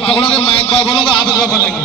पहाड़ी पकड़ोगे, मैं एक बार बोलूंगा आप एक बार बोलेंगे।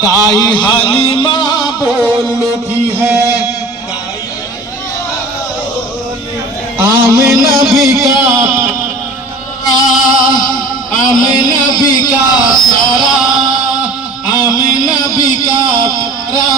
ताई हलीमा बोल उठी है, आमिना भी का आमिना भी का प्यारा, आमिना भी का प्यारा,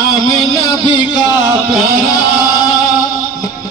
आमिना भी का प्यारा।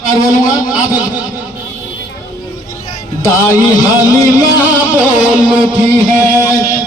बोलूंगा आप। दाई हलीमा बोल उठी है,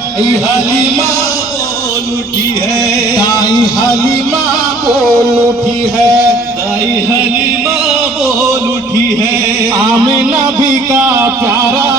दाई हलीमा बोल उठी है, दाई हलीमा बोल उठी है, दाई हलीमा बोल उठी है। आमिना भी का प्यारा,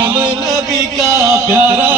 आमिना भी का प्यारा।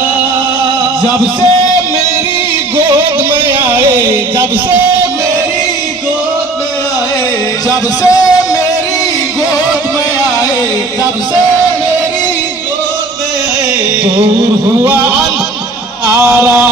जब से मेरी गोद में आए, जब से मेरी गोद में आए, जब से मेरी गोद में आए, जब से मेरी गोद में आए, दूर हुआ अंधियारा,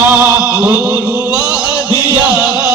दूर हुआ अंधियारा।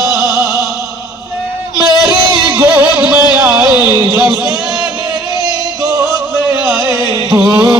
मेरी गोद में आए, जब से मेरी गोद में आए, दूर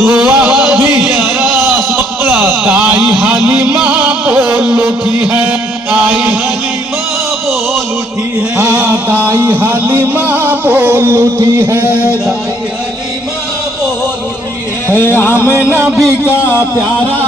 हुआ अंधियारा। ताई हलीमा बोल उठी है, ताई हलीमा बोल उठी है, हाँ ताई हलीमा बोल उठी है, ताई हलीमा बोल उठी है। आमिना भी का प्यारा,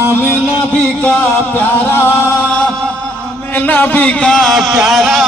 आमिना भी का प्यारा, आमिना भी का प्यारा,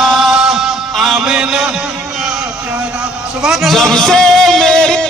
आमिना का प्यारा। जब से मेरी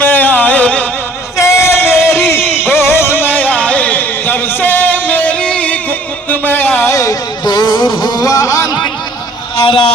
में आए, मेरी गोद में आए, जब से मेरी गोद में आए, दूर हुआ अंधियारा,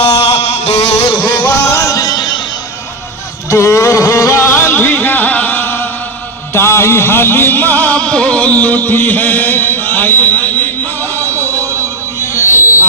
दूर हुआ, दूर हुआ अंधियारा। दाई हलीमा बोल उठी है, दाई हलीमा बोल उठी है।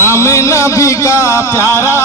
आमिना भी का प्यारा,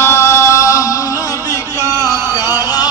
आमिना भी का प्यारा।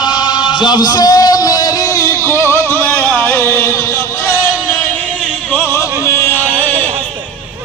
जब से मेरी गोद में आए, जब से मेरी गोद में आए,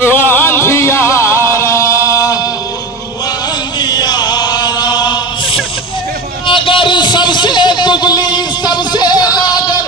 वो अंधियारा, वो अंधियारा। अगर सबसे दुबली, सबसे लागर,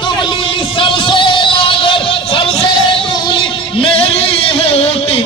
दुबली सबसे लागर, सबसे दुबली मेरी होती,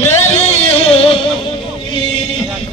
मेरी होती।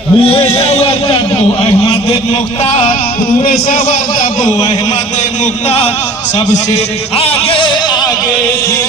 हुए सवर जबो अहमद मुख्तार, हुए सवर जबो अहमद मुख्तार, सबसे आगे आगे थी,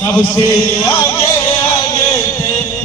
सबसे आगे आगे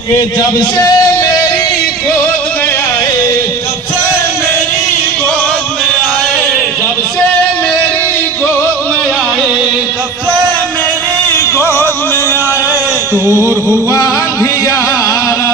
थे। जब से मेरी गोद में आए, जब से मेरी गोद में आए, जब से मेरी गोद में आए, जब से मेरी गोद में आए, दूर हुआ अंधियारा,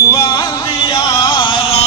हुआ अंधियारा।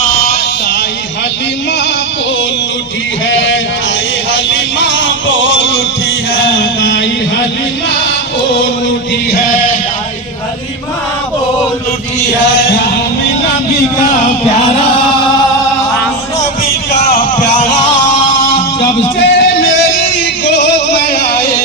ताई हलीमा बोल उठी है, ताई हलीमा बोल उठी है, ताई हलीमा बोल उठी है, ताई हलीमा बोल उठी है। आमिना भी का प्यारा, आमिना भी का प्यारा। जब से मेरी गोद में आए,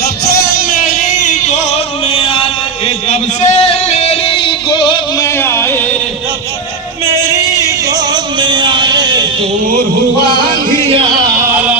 जब से मेरी गोद में आए, जब से मेरी गोद में आए, जब से मेरी गोद में आए, दूर हुआ अंधियारा,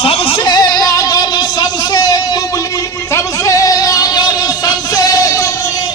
सबसे लागर, सबसे दुबली, सबसे लागर, सबसे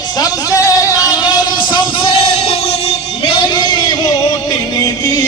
सबसे लागर, सबसे दुबली मेरी मोटनी दी,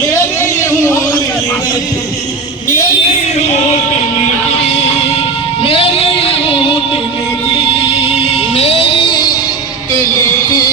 मेरी मोटनी दी, मेरी मोटनी दी, मेरी मोटनी दी, मेरी दिली दी।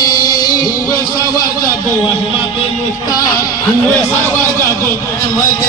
हुए सवर जबो अहमद मुख्तार, हुए सवर जबो अहमद,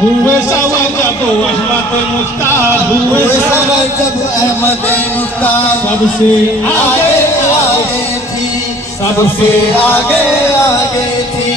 हुए सवर जबो अहमद मुख्तार, हुए सवर जबो अहमद मुख्तार। सबसे आगे आगे थी, सबसे आगे आगे थी।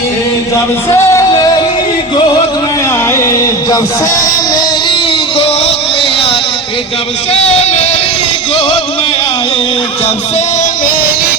जब से मेरी गोद में आए, जब से मेरी गोद में आए, जब से मेरी गोद में आए, जब से मेरी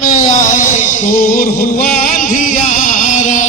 में आए, दूर हुआ अंधियारा,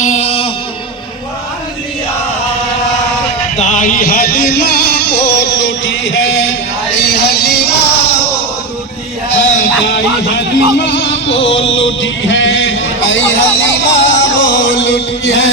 दाई हलीमा बोल उठी है, दाई हलीमा बोल उठी है, दाई हलीमा बोल उठी है, आई हलीमा बोल उठी है।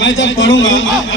मैं जब पढ़ूंगा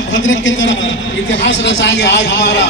खतरे की तरह इतिहास रचाएंगे। आज हमारा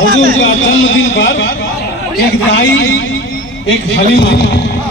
हुजूर का जन्मदिन पर एक दाई एक हलीमा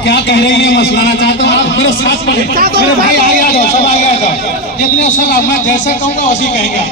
क्या कह रही है मैं सुनाना चाहता हूँ। आप मेरे साथ पढ़े, मेरे भाई आगे आ जाओ, सब आगे आ जाओ। जितने सब मैं जैसे कहूँगा वैसे कहेंगे।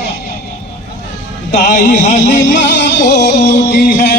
दाई हलीमा बोल उठी है,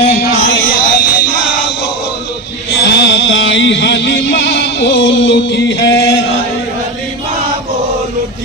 दाई हलीमा बोल उठी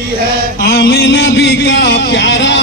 है, आमिना भी का प्यारा,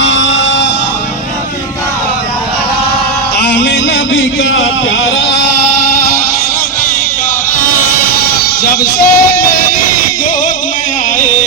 आमिना भी का प्यारा, जब से मेरी गोद में आए,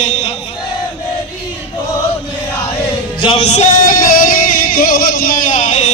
जब से मेरी गोद में आए,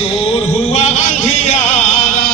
दूर हुआ अंधियारा,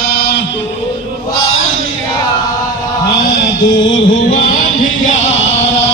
हाँ दूर हुआ अंधियारा,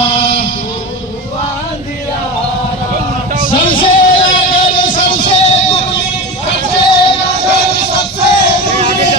सबसे लागल सबसे दुबली, सबसे लागल सबसे दुबली,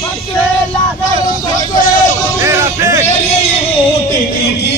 सबसे लागल सबसे दुबली, मेरी ऊँटनी थी,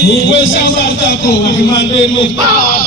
हुए सवारता को अहमद मुख्तार,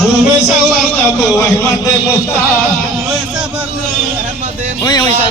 हुए सवारता को अहमद मुख्तार,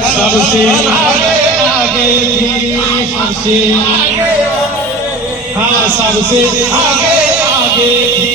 सबसे आगे आगे थी, सबसे आगे, हाँ सबसे आगे आगे थी,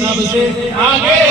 सबसे आगे।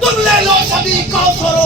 तुम ले लो सभी कौसरो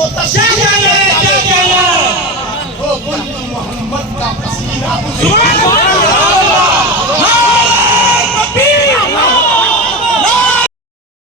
मोहम्मद का पसीना।